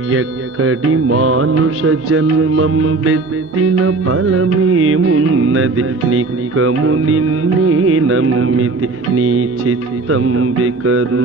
ఎక్కడి మానుష జన్మం బెత్తిన ఫలమేమున్నది, నిక్కము నిన్నే నమ్మితి నీ చిత్తంబికను,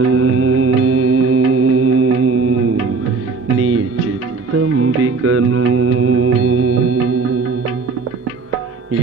నీ చిత్తంబికను.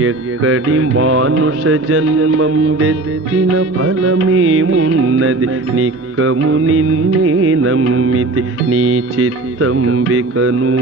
ఎక్కడి మానుష జన్మం బెత్తిన ఫలమేమున్నది, నిక్కము నిన్నే నమ్మితి నీ చిత్తంబికను,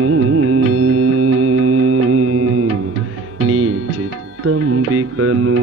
నీ చిత్తంబికను.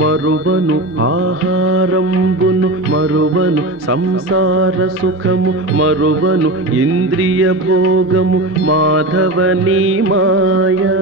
మరువను ఆహారంబును, మరువను సంసార సుఖము, మరువను ఇంద్రియ భోగము, మాధవనీ మాయా.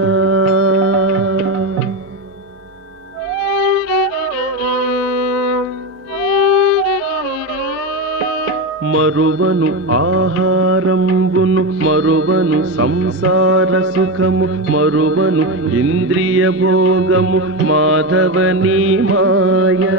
మరువను ఆహారంబును, మరువను సంసార సుఖము, మరువను ఇంద్రియ భోగము, మాధవనీ మాయా.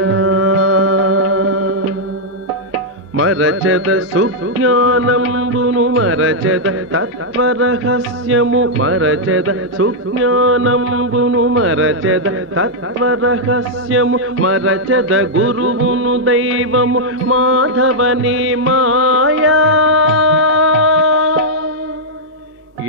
మరచద సుజ్ఞానంబును, మరచద తత్వరహస్యము, మరచద సుజ్ఞానంబును, మరచద తత్వరహస్యము, మరచద గురువును దైవము, మాధవనీ మాయా.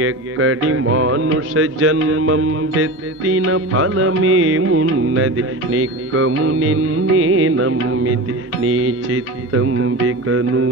ఎక్కడి మానుష జన్మం బెత్తిన ఫలమేమున్నది, నిక్కము నిన్నే నమ్మితి నీ చిత్తంబికను,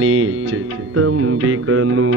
నీ చిత్తంబికను.